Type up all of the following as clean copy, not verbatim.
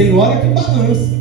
Tem hora que balança.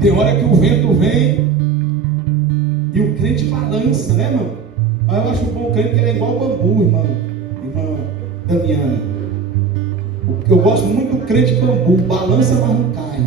Tem hora que o vento vem e o crente balança, né, irmão? Mas eu acho bom o crente que ele é igual o bambu, irmã Damiana. Eu gosto muito do crente bambu, balança, mas não cai.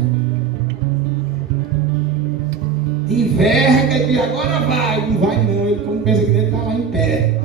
Enverga e agora vai. Não vai não, ele quando pensa que ele está lá em pé.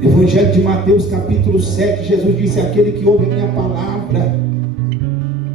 Evangelho de Mateus capítulo 7, Jesus disse: aquele que ouve a minha palavra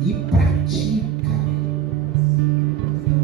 e pratica.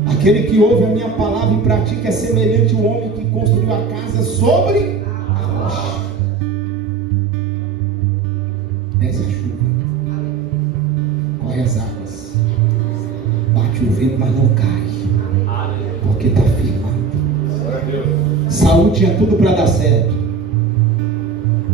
Aquele que ouve a minha palavra e pratica é semelhante ao homem que construiu a casa sobre a rocha. Desce a chuva, corre as águas, bate o vento, mas não cai, porque está firmado. Saúl tinha tudo para dar certo.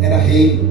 Era rei,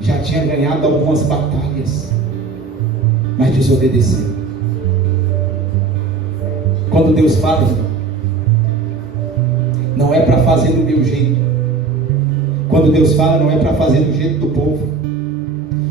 já tinha ganhado algumas batalhas, mas desobedeceu. Quando Deus fala, não é para fazer do meu jeito. Quando Deus fala, não é para fazer do jeito do povo.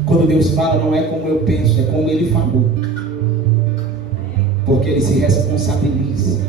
Quando Deus fala, não é como eu penso, é como Ele falou. Porque Ele se responsabiliza.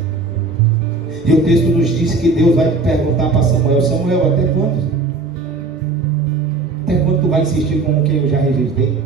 E o texto nos diz que Deus vai perguntar para Samuel: Samuel, até quando? Até quando tu vai insistir com o que eu já rejeitei?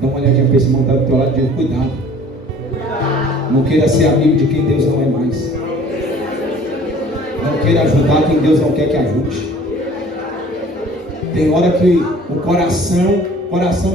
Dá uma olhadinha para esse irmão do teu lado e diz: cuidado. Não queira ser amigo de quem Deus não é mais. Não queira ajudar quem Deus não quer que ajude. Tem hora que o coração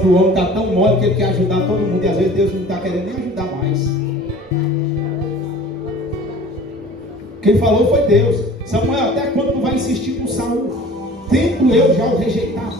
do homem está tão mole que ele quer ajudar todo mundo, e às vezes Deus não está querendo nem ajudar mais. Quem falou foi Deus. Samuel, até quando tu vai insistir com Saul? Tendo eu já o rejeitado.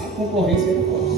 A concorrência é forte.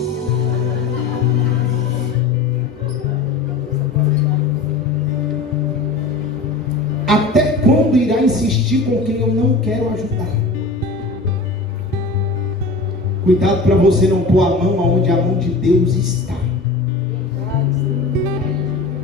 Até quando irá insistir com quem eu não quero ajudar? Cuidado para você não pôr a mão aonde a mão de Deus está.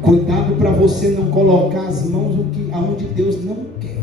Cuidado para você não colocar as mãos aonde Deus não quer.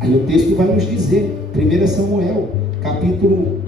Aí o texto vai nos dizer, 1 Samuel, capítulo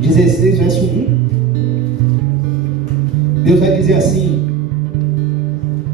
16, verso 1. Deus vai dizer assim: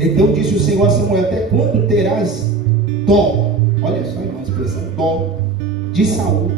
então disse o Senhor a Samuel: até quando terás dó? Olha só, irmão, a expressão dó de Saul,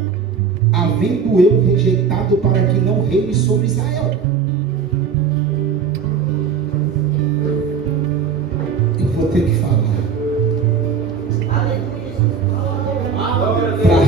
havendo eu rejeitado para que não reine sobre Israel. Eu vou ter que falar. Para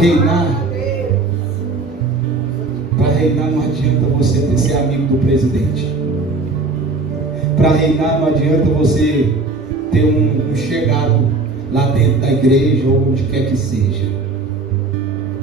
reinar não adianta você ser amigo do presidente. Para reinar não adianta você ter um chegado lá dentro da igreja ou onde quer que seja.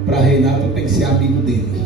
Para reinar tu tem que ser amigo dele.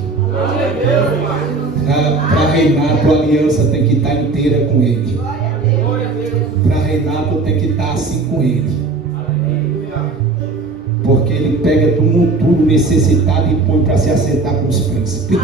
Para reinar tua aliança tem que estar inteira com ele. Para reinar tu tem que estar assim com ele. Porque ele pega do monturo necessitado e põe para se assentar com os príncipes.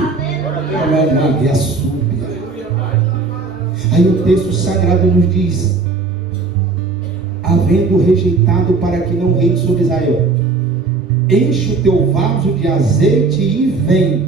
E a súbia. Aí o texto sagrado nos diz: havendo rejeitado para que não reine sobre Israel, enche o teu vaso de azeite e vem,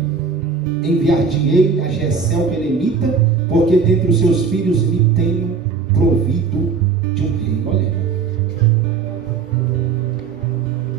enviar-te-ei a Jessé belemita, porque dentre os seus filhos me tenho provido de um rei. Olha,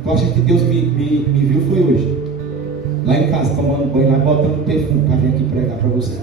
tu acha que Deus me viu foi hoje, lá em casa tomando banho, lá botando perfume para vir aqui pregar para você.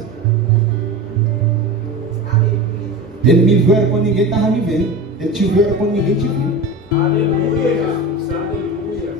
Ele me viu era quando ninguém estava me vendo. Ele te viu era quando ninguém te viu. Aleluia, Jesus, aleluia.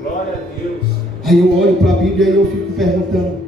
Glória a Deus. Aí eu olho para a Bíblia e eu fico perguntando: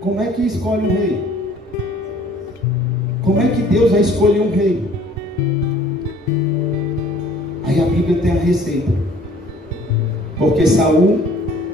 como é que escolhe um rei? Como é que Deus vai escolher um rei? Aí a Bíblia tem a receita. Porque Saul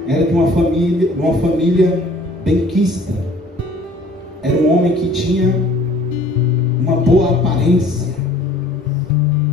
era de uma família benquista. Era um homem que tinha uma boa aparência,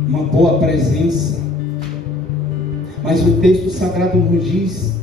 uma boa presença. Mas o texto sagrado nos diz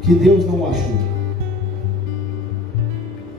que Deus não o achou.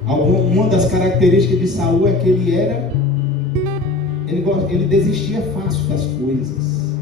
Uma das características de Saul é que ele desistia fácil das coisas.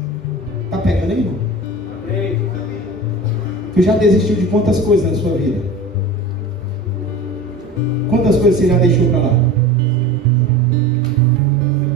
Está pegando aí, irmão? Tu já desistiu de quantas coisas na sua vida? Quantas coisas você já deixou para lá?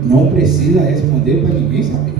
Não precisa responder para ninguém saber.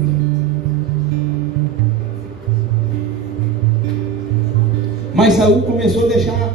Mas Saul começou a deixar.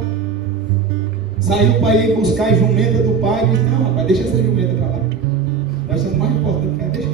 Saiu para ir buscar a jumenta do pai e disse: não, rapaz, deixa essa jumenta para lá. Nós somos mais importantes que ela, deixa.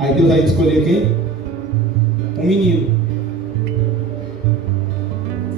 Aí Deus vai escolher quem? Um menino.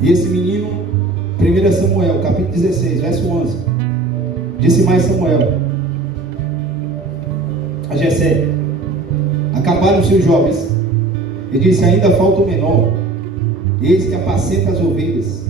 E esse menino, 1 Samuel, capítulo 16, verso 11. Disse mais Samuel a Jessé: acabaram-se os jovens. E disse: ainda falta o menor. Eis que apacenta as ovelhas.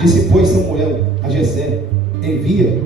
Disse, pois, Samuel a Jessé: envia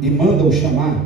e manda-o chamar,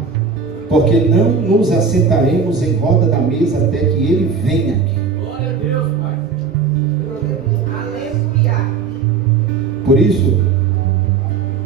porque não nos assentaremos em roda da mesa até que ele venha aqui. Glória a Deus, Pai. Aleluia. Por isso,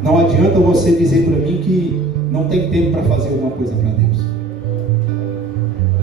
não adianta você dizer para mim que não tem tempo para fazer alguma coisa para Deus.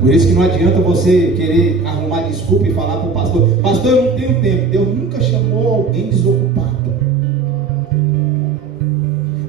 Por isso que não adianta você querer arrumar desculpa e falar para o pastor: pastor, eu não tenho tempo. Deus nunca chamou alguém desocupado.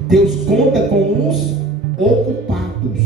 Deus conta com os ocupados.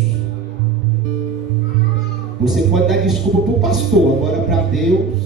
Você pode dar desculpa para o pastor, agora para Deus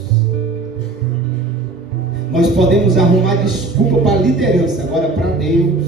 nós podemos arrumar desculpa para a liderança, agora para Deus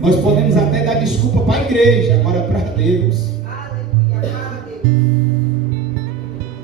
nós podemos até dar desculpa para a igreja, agora para Deus.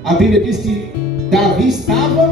A Bíblia diz que Davi estava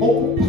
ocupado.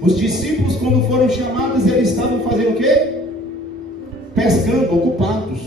Os discípulos, quando foram chamados, eles estavam fazendo o quê? Pescando, ocupados.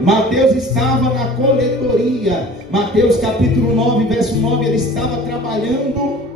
Mateus estava na coletoria. Mateus capítulo 9, verso 9, ele estava trabalhando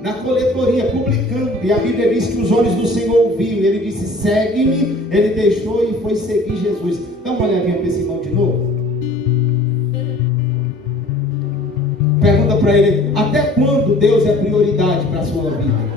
na coletoria, publicando. E a Bíblia diz que os olhos do Senhor viram. Ele disse: segue-me. Ele deixou e foi seguir Jesus. Dá uma olhadinha para esse irmão de novo. Pergunta para ele: até quando Deus é prioridade para a sua vida?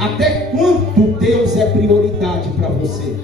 Até quanto Deus é prioridade para você?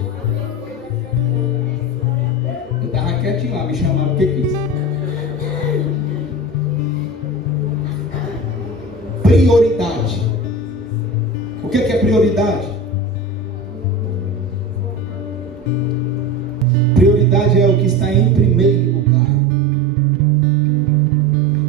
Eu estava quietinho lá, me chamaram porque quis. Prioridade. O que é prioridade? Prioridade é o que está em primeiro lugar.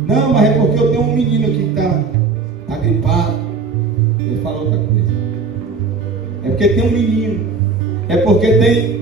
Não, mas é porque eu tenho um menino que está gripado. Eu falo outra coisa. É porque tem um menino. É porque tem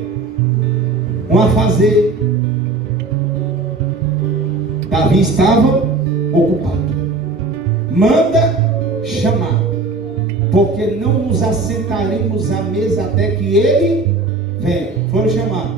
um a fazer. Davi estava ocupado. Manda chamar, porque não nos assentaremos à mesa até que ele venha. Foram chamar.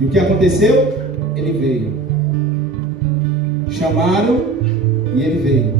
E o que aconteceu? Ele veio. Chamaram e ele veio.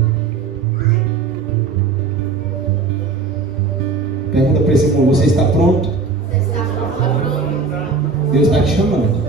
Pergunta para esse irmão: você está pronto? Deus está te chamando.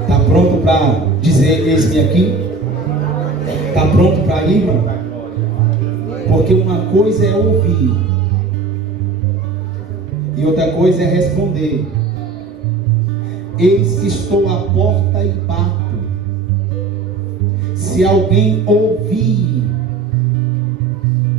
Está pronto para dizer: eis-me aqui? Está pronto para ir, irmão? Porque uma coisa é ouvir e outra coisa é responder. Eis que estou à porta e bato. Se alguém ouvir,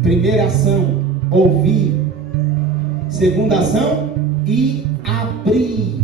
primeira ação, ouvir. Segunda ação, e abrir,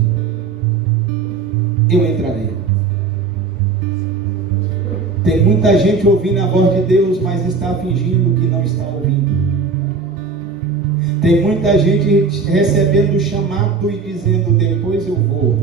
eu entrarei. Tem muita gente ouvindo a voz de Deus, mas está fingindo que não está ouvindo. Tem muita gente recebendo o chamado e dizendo: depois eu vou.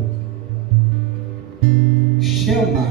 Chama,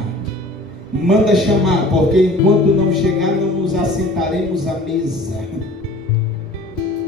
manda chamar, porque enquanto não chegar, não nos assentaremos à mesa.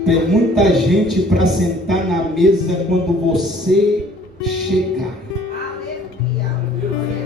Tem muita gente para sentar na mesa quando você chegar.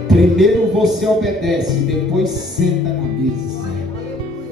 Primeiro você obedece, depois senta na mesa.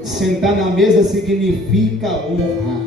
Sentar na mesa significa honra.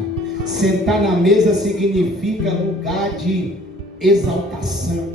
Sentar na mesa significa lugar de exaltação.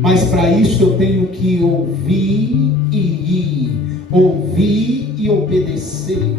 Mas para isso eu tenho que ouvir e ir, ouvir e obedecer.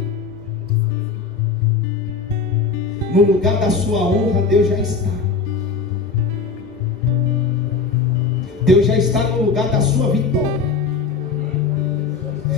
No lugar da sua honra, Deus já está. Deus já está no lugar da sua vitória.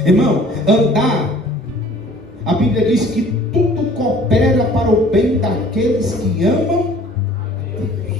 Irmão, andar, a Bíblia diz que tudo coopera para o bem daqueles que amam Deus.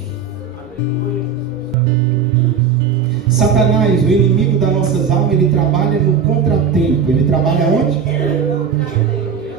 Satanás, o inimigo das nossas almas, ele trabalha no contratempo. Ele trabalha onde?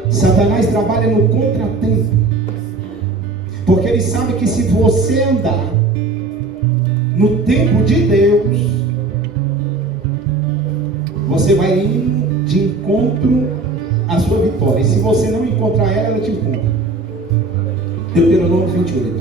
Satanás trabalha no contratempo. Porque ele sabe que se você andar no tempo de Deus, você vai indo de encontro à sua vitória. E se você não encontrar ela, ela te encontra. Deuteronômio 28.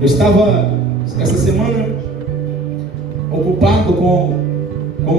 Eu estava essa semana ocupado com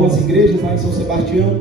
as igrejas lá em São Sebastião.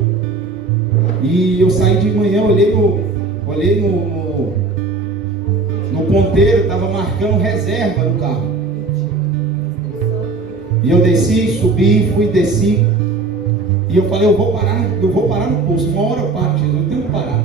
E eu saí de manhã, olhei no ponteiro, estava marcando reserva no carro. E eu desci, subi, desci. E eu falei, eu vou parar no posto. Uma hora eu paro, Jesus, eu tenho que parar.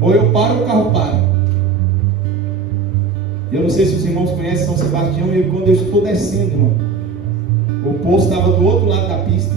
Ou eu paro ou o carro para. Eu não sei se os irmãos conhecem São Sebastião, e quando eu estou descendo, irmão, o posto estava do outro lado da pista.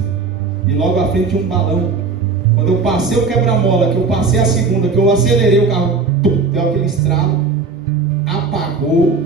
E logo à frente tinha um balão. Quando eu passei o quebra-mola, que eu passei a segunda, que eu acelerei o carro, deu aquele estralo, apagou.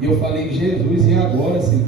E eu falei, Jesus, e agora sim?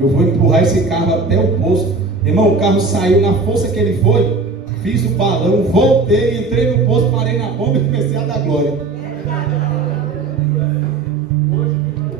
Eu vou empurrar esse carro até o posto. Irmão, o carro saiu na força que ele foi. Fiz o balão, voltei, entrei no posto, parei na bomba e comecei a dar glória.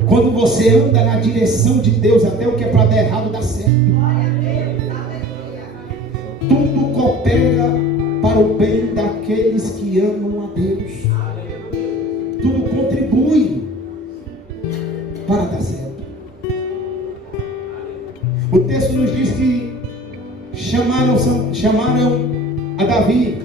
Quando você anda na direção de Deus, até o que é para dar errado dá certo. Tudo coopera para o bem daqueles que amam a Deus. Tudo contribui para dar certo. O texto nos diz que chamaram a Davi.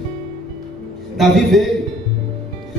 Davi veio.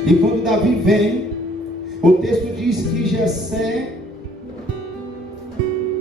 E quando Davi vem, o texto diz que Jessé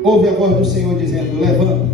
ouve a voz do Senhor dizendo, levanta,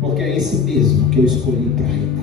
porque é esse mesmo que eu escolhi para reinar.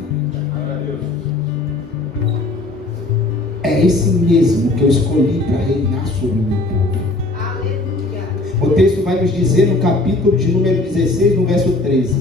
É esse mesmo que eu escolhi para reinar sobre o meu povo. Aleluia. O texto vai nos dizer no capítulo de número 16, no verso 13,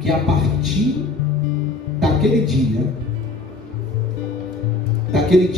que a partir daquele dia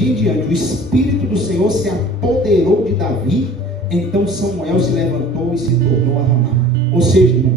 em diante, o Espírito do Senhor se apoderou de Davi. Então Samuel se levantou e se tornou a Ramá. Ou seja, irmão,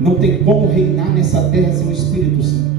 não tem como reinar nessa terra sem o Espírito Santo.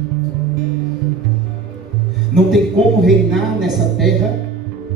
Não tem como reinar nessa terra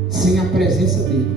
sem a presença dele.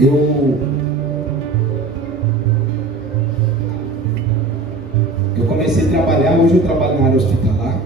Eu comecei a trabalhar, hoje eu trabalho na área hospitalar.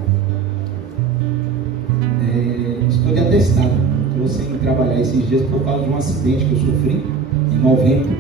Estou de atestado. Estou sem trabalhar esses dias por causa de um acidente que eu sofri em novembro.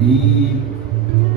E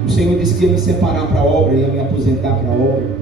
o Senhor disse que ia me separar para a obra, ia me aposentar para a obra.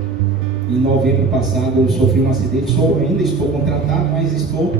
Em novembro passado eu sofri um acidente, ainda estou contratado, mas estou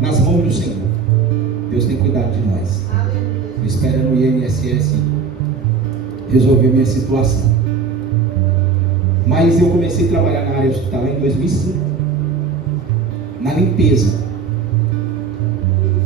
nas mãos do Senhor. Deus tem cuidado de nós. Eu espero no INSS resolver minha situação. Mas eu comecei a trabalhar na área hospitalar em 2005, na limpeza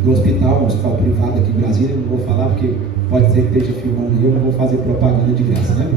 do hospital, um hospital privado aqui em Brasília. Eu não vou falar porque pode ser que esteja filmando e eu não vou fazer propaganda de graça, né?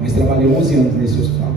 Mas trabalhei 11 anos nesse hospital.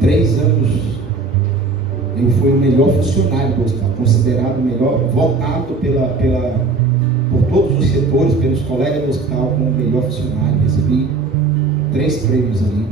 3 anos eu fui o melhor funcionário do hospital, considerado o melhor, votado por todos os setores, pelos colegas do hospital como o melhor funcionário. Recebi 3 prêmios ali.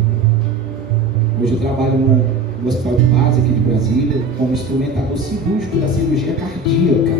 Hoje eu trabalho no hospital de base aqui de Brasília como instrumentador cirúrgico da cirurgia cardíaca.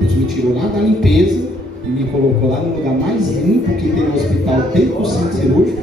Deus me tirou lá da limpeza e me colocou lá no lugar mais limpo que tem no hospital, dentro do centro cirúrgico,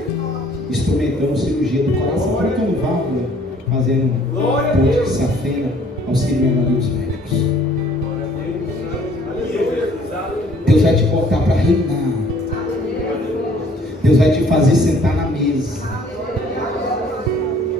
instrumentando cirurgia do coração, colocando válvula, fazendo ponte de safena, auxiliando ali os médicos. Deus vai te botar para reinar. Deus vai te fazer sentar na mesa.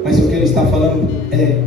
Mas o que Ele está falando é: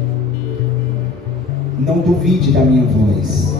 não duvide da minha voz.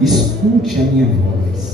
Escute a minha voz.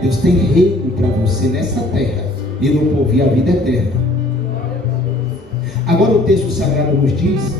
Deus tem reino para você nessa terra e no porvir a vida eterna. Agora o texto sagrado nos diz,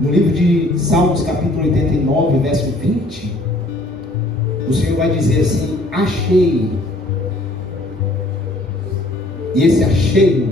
no livro de Salmos, capítulo 89, verso 20, o Senhor vai dizer assim: achei. E esse achei,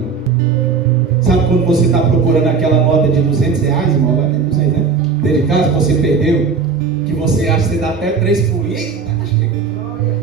sabe quando você está procurando aquela nota de R$200, irmão? Vai ter 200, né? Dentro de casa você perdeu, que você acha que você dá até 3 por eita, achei.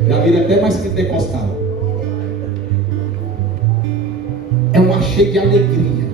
Já vira até mais pentecostal. É um achei de alegria.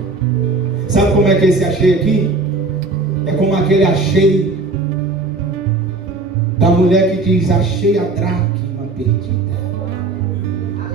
Sabe como é que é esse achei aqui? É como aquele achei da mulher que diz: achei a dracma perdida,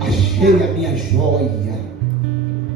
achei a minha joia,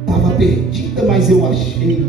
estava perdida, mas eu achei.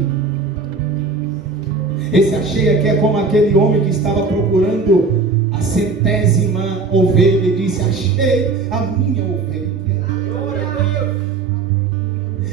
Esse achei aqui é como aquele homem que estava procurando a 100ª ovelha e disse: achei a minha ovelha.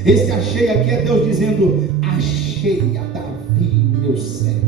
Esse achei aqui é Deus dizendo: achei a Davi, meu servo,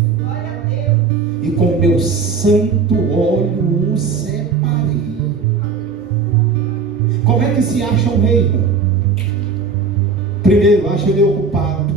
e com meu santo óleo o separei. Como é que se acha um rei? Primeiro, acha ele ocupado.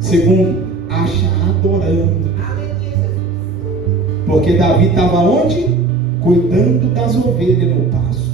Segundo, acha adorando. Porque Davi estava onde? Cuidando das ovelhas no pasto.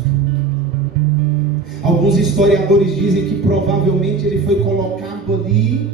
Alguns historiadores dizem que provavelmente ele foi colocado ali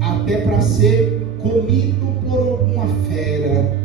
até para ser comido por alguma fera,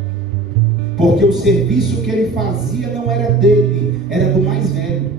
porque o serviço que ele fazia não era dele, era do mais velho.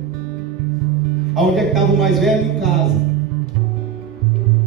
Aonde é que estava o mais velho? Em casa,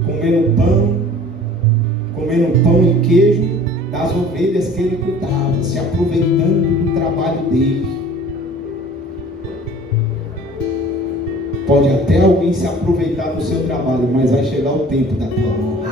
comendo pão e queijo das ovelhas que ele cuidava, se aproveitando do trabalho dele. Pode até alguém se aproveitar do seu trabalho, mas vai chegar o tempo da tua mão.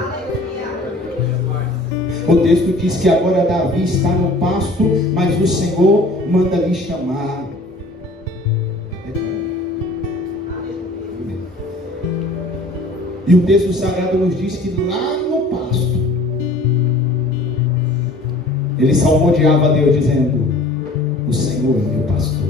O texto diz que agora Davi está no pasto, mas o Senhor manda lhe chamar. E o texto sagrado nos diz que lá no pasto ele salmodiava a Deus dizendo: o Senhor é meu pastor,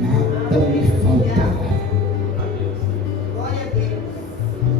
nada me faltará.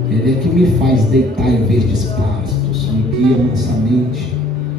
Ele é que me faz deitar em verdes pastos, me guia mansamente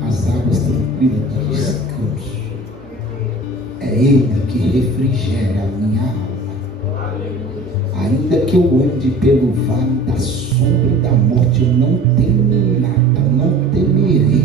às águas tranquilas de descanso. É Ele que refrigera a minha alma. Ainda que eu ande pelo vale da sombra da morte, eu não tenho nada, não temerei,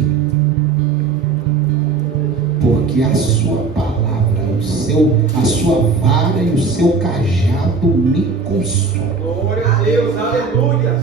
porque a sua palavra, a sua vara e o seu cajado me consolam. Glória a Deus, aleluia.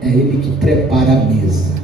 É Ele que prepara a mesa.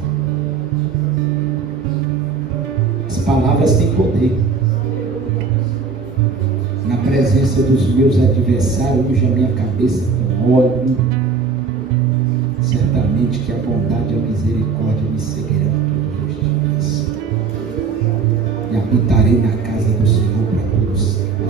As palavras têm poder. Na presença dos meus adversários, unge a minha cabeça com óleo. Certamente que a bondade e a misericórdia me seguirão todos os dias. E habitarei na casa do Senhor para todos sempre.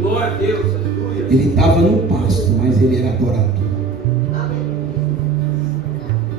Glória a Deus, aleluia. Ele estava no pasto, mas ele era adorador.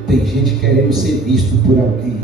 Tem gente querendo ser visto por alguém.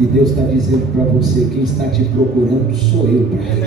E Deus está dizendo para você: quem está te procurando sou eu para ele.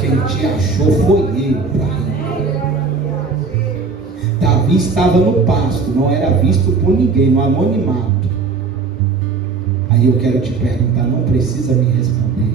Quem te achou foi eu para ele. Davi estava no pasto, não era visto por ninguém, no anonimato. Aí eu quero te perguntar, não precisa me responder.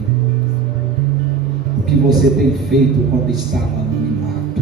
O que você tem feito quando está no anonimato?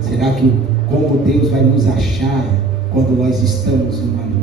Será que como Deus vai nos achar quando nós estamos no anonimato?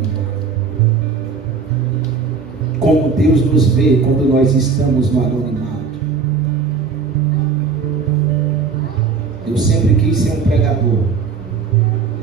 Como Deus nos vê quando nós estamos no anonimato? Eu sempre quis ser um pregador.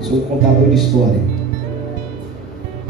Sou um contador de história.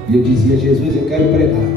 E eu dizia: Jesus, eu quero pregar.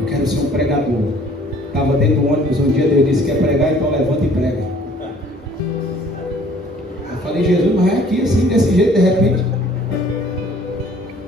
Eu quero ser um pregador. Estava dentro do ônibus um dia, Deus disse: quer pregar? Então levanta e prega. Eu falei: Jesus, mas é aqui assim, desse jeito, de repente.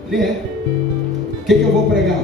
Ele é. O que eu vou pregar?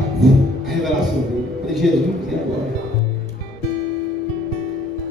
A revelação dele. Eu falei: Jesus, e agora?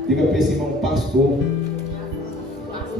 Diga para esse irmão: pastor,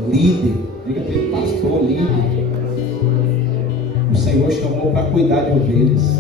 líder. Diga para ele: pastor, líder. O Senhor chamou para cuidar de ovelhas.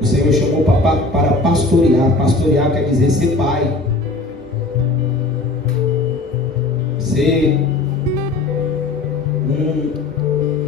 O Senhor chamou para pastorear. Pastorear quer dizer ser pai. Ser um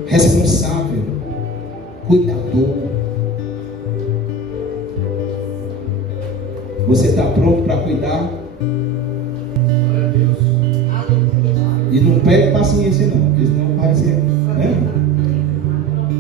responsável, cuidador. Você está pronto para cuidar? E não pede paciência não, porque senão vai ser, né?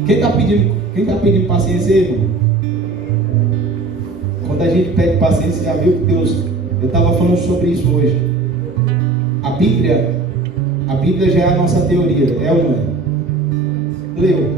Quem está pedindo paciência aí, irmão? Quando a gente pede paciência, já viu que Deus... Eu estava falando sobre isso hoje. A Bíblia já é a nossa teoria, é ou não é? Leu.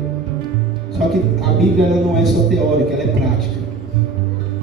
Só que a Bíblia ela não é só teórica, ela é prática.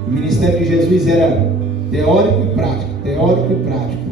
O ministério de Jesus era teórico e prático, teórico e prático,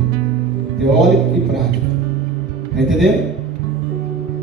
teórico e prático. Está entendendo?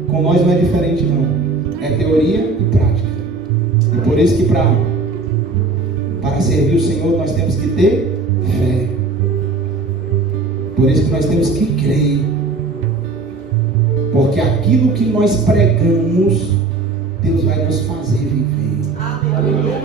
Com nós não é diferente não. É teoria e prática. E por isso que para servir o Senhor nós temos que ter fé. Por isso que nós temos que crer. Porque aquilo que nós pregamos, Deus vai nos fazer viver. Aleluia.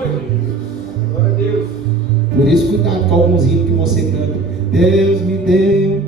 Glória a Deus. Por isso, cuidado com alguns hinos que você canta. Deus me deu,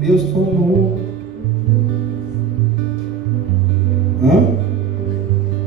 Deus tomou.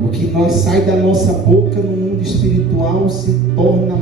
O que nós sai da nossa boca no mundo espiritual se torna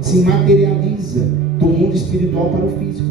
se materializa do mundo espiritual para o físico.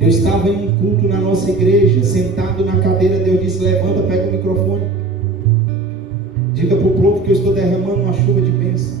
Eu estava em um culto na nossa igreja, sentado na cadeira, Deus disse: levanta, pega o microfone, diga para o povo que eu estou derramando uma chuva de bênção.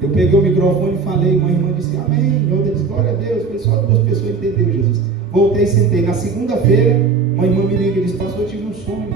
Eu peguei o microfone e falei, uma irmã disse amém, outra disse glória a Deus. Falei, só 2 pessoas entenderam Jesus. Voltei e sentei. Na segunda-feira, uma irmã me liga e disse: pastor, eu tive um sonho.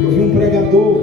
Eu vi um pregador,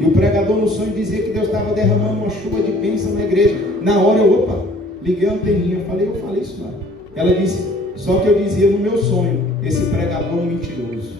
e o pregador no sonho dizia que Deus estava derramando uma chuva de bênção na igreja. Na hora eu, liguei a anteninha, eu falei isso lá. Ela disse, só que eu dizia no meu sonho, esse pregador é um mentiroso.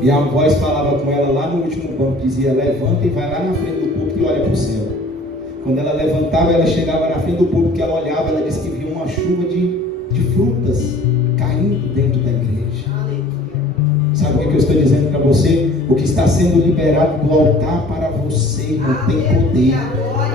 E a voz falava com ela lá no último banco, dizia: levanta e vai lá na frente do púlpito e olha para o céu. Quando ela levantava, ela chegava na frente do púlpito, que ela olhava, ela disse que via uma chuva de frutas caindo dentro da igreja. Sabe o que eu estou dizendo para você? O que está sendo liberado do altar para você não tem poder.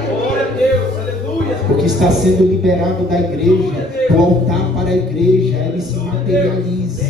Glória a Deus, aleluia. O que está sendo liberado da igreja, do altar para a igreja, ele se materializa.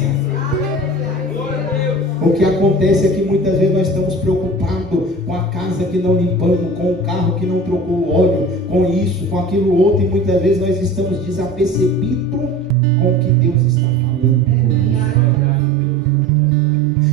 O que acontece é que muitas vezes nós estamos preocupados com a casa que não limpamos, com o carro que não trocou o óleo, com isso, com aquilo outro, e muitas vezes nós estamos desapercebidos com o que Deus está falando conosco.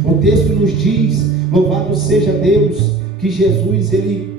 O texto nos diz, louvado seja Deus, que Jesus ele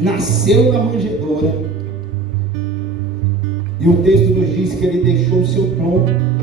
nasceu na manjedoura, e o texto nos diz que ele deixou o seu trono.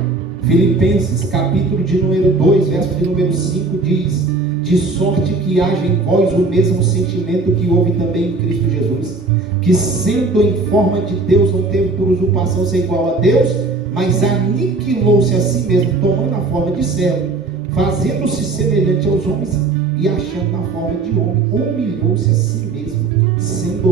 Filipenses, capítulo de número 2, verso de número 5 diz: de sorte que haja em vós o mesmo sentimento que houve também em Cristo Jesus, que sendo em forma de Deus, não teve por usurpação ser igual a Deus, mas aniquilou-se a si mesmo, tomando a forma de servo, fazendo-se semelhante aos homens, e achando na forma de homem, humilhou-se a si mesmo, sendo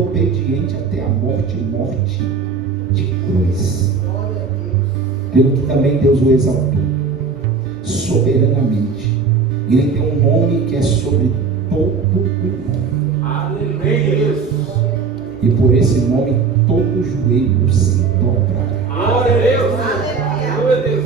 obediente até a morte de cruz. Pelo que também Deus o exaltou soberanamente. Ele tem um nome que é sobre todo o nome. Aleluia. E por esse nome todo joelho se dobrará. Glória a Deus. Glória a Deus.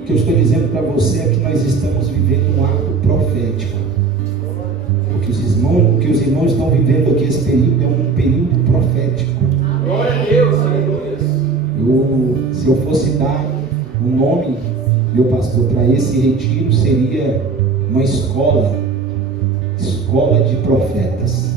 O que eu estou dizendo para você é que nós estamos vivendo um ato profético. O que os irmãos estão vivendo aqui, esse período é um período profético. Glória a Deus. Aleluia. Se eu fosse dar um nome, meu pastor, para esse retiro, seria uma escola de profetas,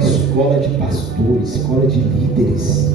escola de pastores, escola de líderes.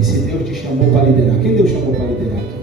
E se Deus te chamou para liderar, quem Deus chamou para liderar aqui?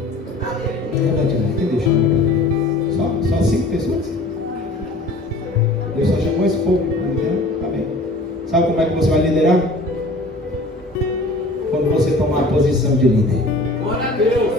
Quem Deus chamou para liderar? Só 5 pessoas? Deus só chamou esse povo para liderar? Tá bem. Sabe como é que você vai liderar? Quando você tomar a posição de líder. Glória a Deus.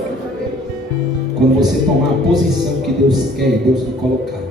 Quando você tomar a posição que Deus quer e Deus lhe colocar.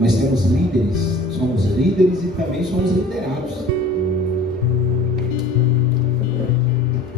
Nós temos líderes, somos líderes e também somos liderados.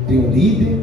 Tem um líder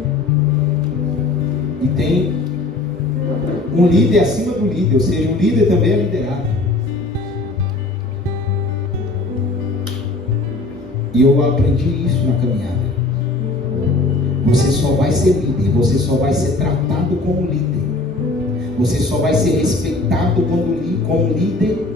e tem um líder acima do líder, ou seja, um líder também é liderado. E eu aprendi isso na caminhada. Você só vai ser líder, você só vai ser tratado como líder, você só vai ser respeitado como líder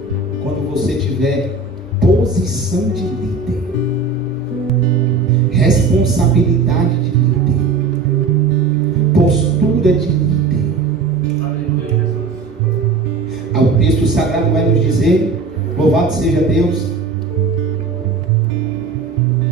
quando você tiver posição de líder, responsabilidade de líder, postura de líder. O texto sagrado vai nos dizer, louvado seja Deus,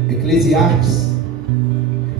Eclesiastes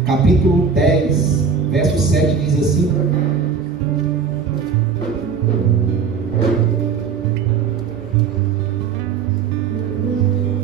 capítulo 10 verso 7 diz assim: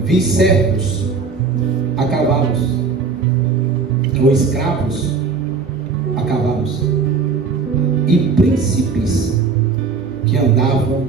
vi servos a cavalos, ou escravos a cavalos, e príncipes que andavam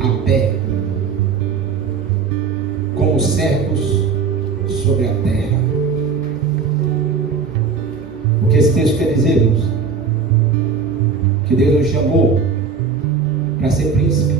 a pé, com os servos sobre a terra. O que esse texto quer dizer, irmãos? Que Deus nos chamou para ser príncipe.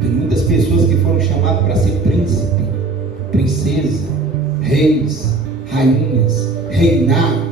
Tem muitas pessoas que foram chamadas para ser príncipe, princesa, reis, rainhas, reinar,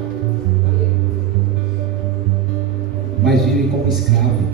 mas vivem como escravo.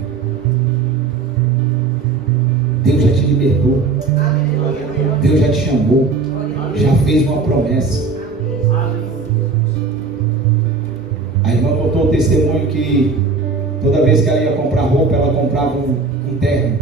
Deus já te libertou, Deus já te chamou, já fez uma promessa. A irmã contou o testemunho que toda vez que ela ia comprar roupa, ela comprava um terno,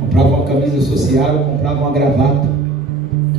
comprava uma camisa social, comprava uma gravata.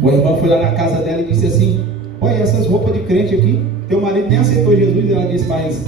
O irmão foi lá na casa dela e disse assim: olha, essas roupas de crente aqui, teu marido nem aceitou Jesus. E ela disse: mas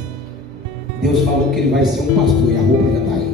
Deus falou que ele vai ser um pastor e a roupa já está aí.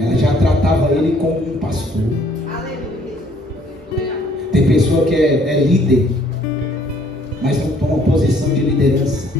Ela já tratava ele como um pastor. Tem pessoa que é líder, mas não toma posição de liderança.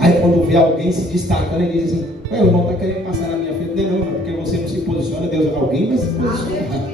Aí quando vê alguém se destacando, ele diz assim: o irmão está querendo passar na minha frente. Não, porque você não se posiciona, Deus, alguém vai se posicionar.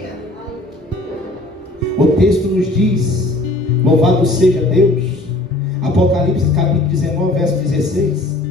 O texto nos diz, louvado seja Deus, Apocalipse capítulo 19, verso 16,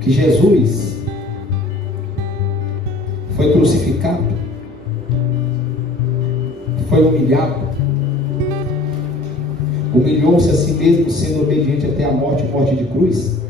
que Jesus foi crucificado, foi humilhado, humilhou-se a si mesmo, sendo obediente até a morte de cruz,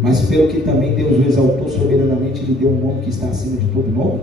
mas pelo que também Deus o exaltou soberanamente, lhe deu um nome que está acima de todo nome.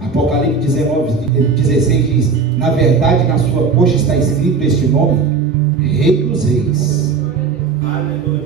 Apocalipse 19, 16 diz: na verdade, na sua coxa está escrito este nome: Rei dos Reis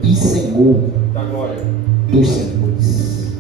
e Senhor dos Senhores.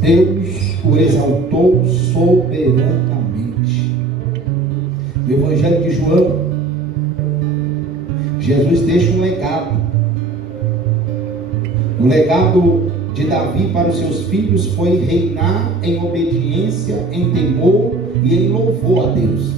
Deus o exaltou soberanamente. No Evangelho de João, Jesus deixa um legado. O legado de Davi para os seus filhos foi reinar em obediência, em temor e em louvor a Deus.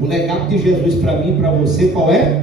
O legado de Jesus para mim e para você qual é?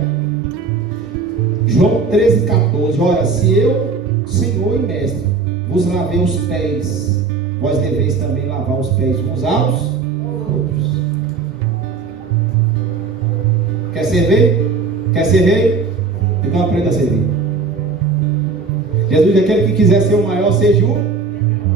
João 13,14. Ora, se eu, Senhor e Mestre, vos lavei os pés, vós deveis também lavar os pés uns aos outros. Quer ser rei? Quer ser rei? Então aprenda a ser rei. Jesus é aquele que quiser ser o maior, seja o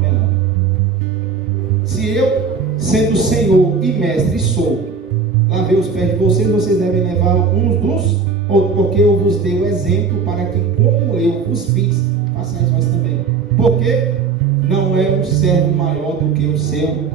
menor. Se eu, sendo Senhor e Mestre, sou, lavei os pés de vocês, vocês devem levar uns dos outros, porque eu vos dei o exemplo para que, como eu vos fiz, façais vós também. Porque não é um servo maior do que o seu Senhor.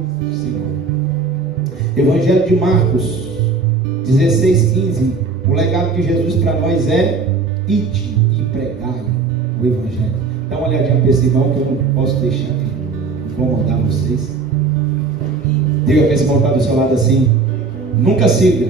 Evangelho de Marcos 16,15. O legado de Jesus para nós é: ide e pregai o Evangelho. Dá uma olhadinha para esse irmão, que eu não posso deixar de incomodar vocês. Diga para esse irmão que está do seu lado assim: nunca siga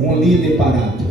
um líder parado.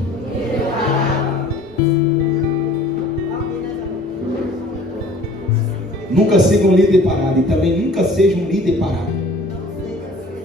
Nunca siga um líder parado. E também nunca seja um líder parado.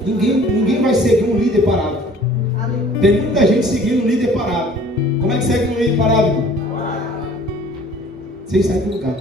Ninguém vai seguir um líder parado. Tem muita gente seguindo o líder parado. Como é que segue um líder parado, irmão? Sem sair do lugar.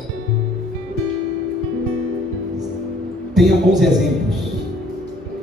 Tenha bons exemplos.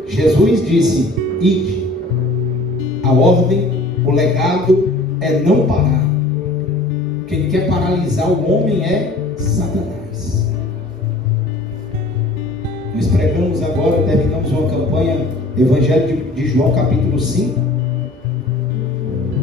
Jesus disse: ide. A ordem, o legado é não parar. Quem quer paralisar o homem é Satanás. Nós pregamos agora, terminamos uma campanha, Evangelho de João, capítulo 5.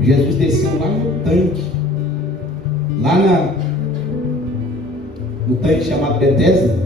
Jesus desceu lá no tanque, no tanque chamado Betesda,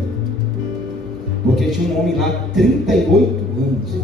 porque tinha um homem lá 38 anos,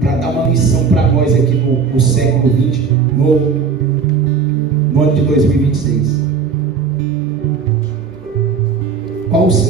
para dar uma lição para nós aqui no século 20, no ano de 2026.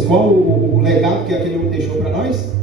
Qual o legado que aquele homem deixou para nós?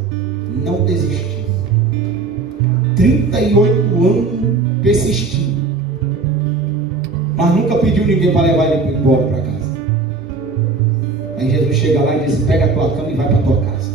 Não desistir. 38 anos persistindo, mas nunca pediu ninguém para levar ele embora para casa. Aí Jesus chega lá e diz: pega a tua cama e vai para a tua casa.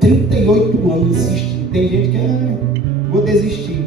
38 anos insistindo. Tem gente que vou desistir.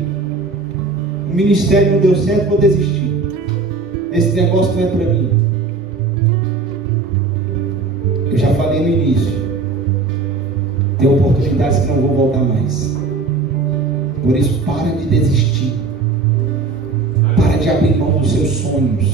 O ministério não deu certo, vou desistir. Esse negócio não é para mim. Eu já falei no início. Tem oportunidades que não vão voltar mais. Por isso, para de desistir. Para de abrir mão dos seus sonhos.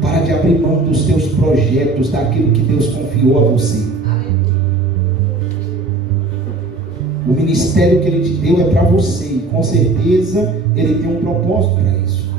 Para de abrir mão dos teus projetos, daquilo que Deus confiou a você. O ministério que Ele te deu é para você. E com certeza Ele tem um propósito para isso.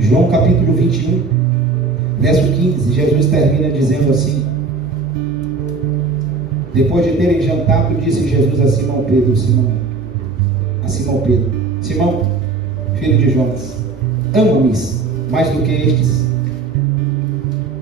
João capítulo 21, verso 15. Jesus termina dizendo assim: depois de terem jantado, disse Jesus a Simão Pedro: Simão, filho de Jonas, ama-me mais do que estes?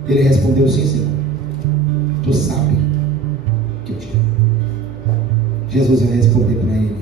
Ele respondeu: sim, Senhor, tu sabes que eu te amo. Jesus vai responder para ele: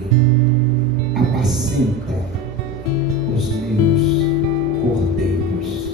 apacenta os meus cordeiros.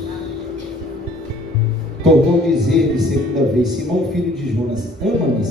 Tornou a dizer-lhe segunda vez: Simão, filho de Jonas, ama-me?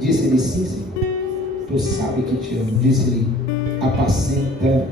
Disse-lhe: sim, Senhor, tu sabes que te amo. Disse-lhe: apacenta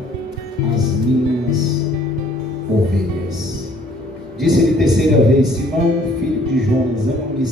as minhas ovelhas. Disse-lhe terceira vez: Simão, filho de Jonas, ama-me?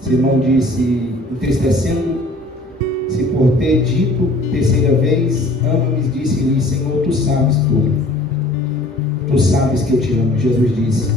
Simão disse, entristecendo-se por ter dito terceira vez, ama-me, disse-lhe: Senhor, tu sabes tudo. Tu sabes que eu te amo. Jesus disse: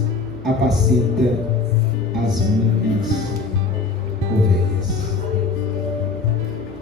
apacenta as minhas ovelhas.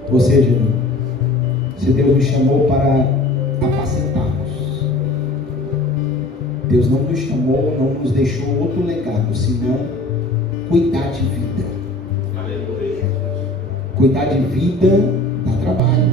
Ou seja, se Deus nos chamou para apacentarmos, Deus não nos chamou, não nos deixou outro legado, senão cuidar de vida. Cuidar de vida dá trabalho,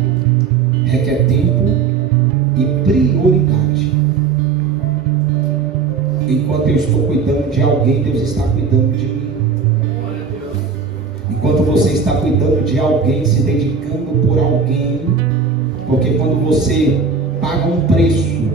requer tempo e prioridade. Enquanto eu estou cuidando de alguém, Deus está cuidando de mim. Enquanto você está cuidando de alguém, se dedicando por alguém, porque quando você paga um preço,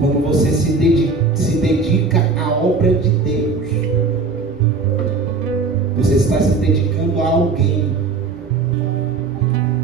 quando você se dedica à obra de Deus, você está se dedicando a alguém.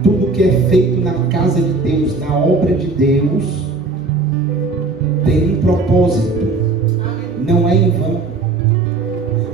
Tudo que é feito na casa de Deus, na obra de Deus, tem um propósito, não é em vão.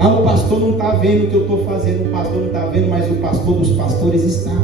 O pastor não está vendo o que eu estou fazendo, o pastor não está vendo, mas o pastor dos pastores está.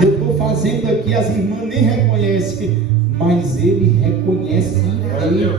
Eu estou fazendo aqui, as irmãs nem reconhecem, mas ele reconhece ele.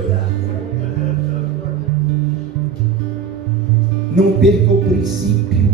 Não perca o princípio.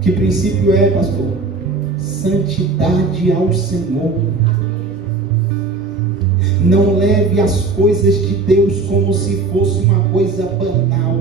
Que princípio é, pastor? Santidade ao Senhor. Não leve as coisas de Deus como se fosse uma coisa banal,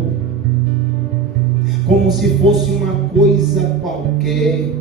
como se fosse uma coisa qualquer.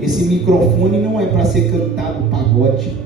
Esse microfone não é para ser cantado pagode.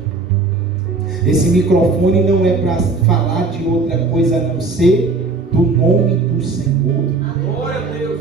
Esse microfone não é para falar de outra coisa a não ser do nome do Senhor. Glória a Deus.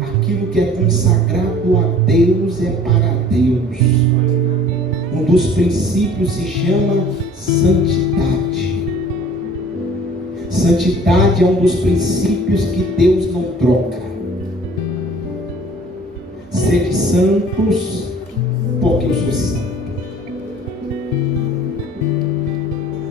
Aquilo que é consagrado a Deus é para Deus. Um dos princípios se chama santidade. Santidade é um dos princípios que Deus não troca. Sede santos, porque eu sou santo.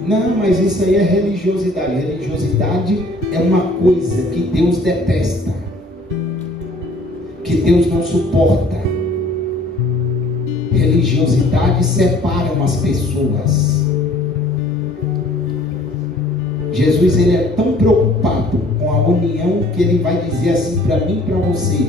Não, mas isso aí é religiosidade. Religiosidade é uma coisa que Deus detesta, que Deus não suporta. Religiosidade separa as pessoas. Jesus, ele é tão preocupado com a união que ele vai dizer assim para mim e para você: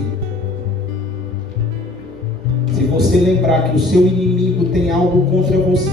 se você lembrar que o seu inimigo tem algo contra você,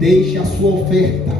deixe a sua oferta,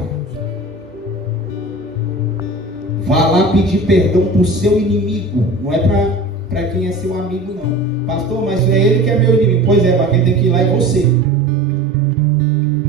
vá lá pedir perdão para o seu inimigo. Não é para quem é seu amigo, não. Pastor, mas é ele que é meu inimigo. Pois é, mas quem tem que ir lá é você.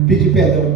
Pedir perdão.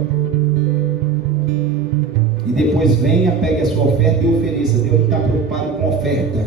E depois venha, pegue a sua oferta e ofereça. Deus não está preocupado com oferta.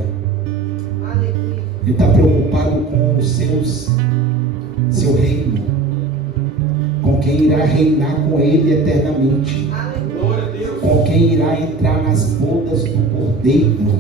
Ele está preocupado com os seu reino, com quem irá reinar com ele eternamente, com quem irá entrar nas bodas do Cordeiro.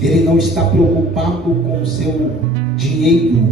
Ele não está preocupado com o seu dinheiro.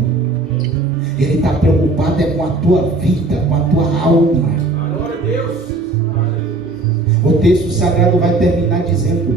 Ele está preocupado com a tua vida, com a tua alma. O texto sagrado vai terminar dizendo: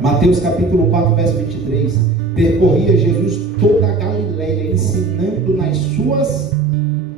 Mateus capítulo 4, verso 23. Percorria Jesus toda a Galileia, ensinando nas suas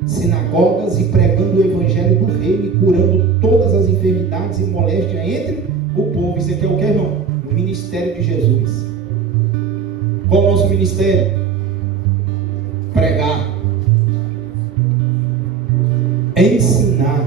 sinagogas e pregando o evangelho do reino e curando todas as enfermidades e moléstias entre o povo. Isso aqui é o que, irmão? O ministério de Jesus. Qual é o nosso ministério? Pregar, ensinar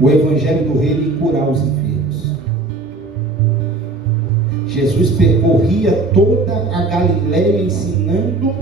o evangelho do reino e curar os enfermos. Jesus percorria toda a Galileia ensinando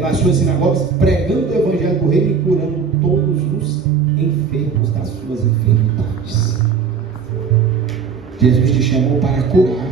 nas suas sinagogas, pregando o evangelho do reino e curando todos os enfermos das suas enfermidades. Jesus te chamou para curar,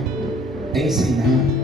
ensinar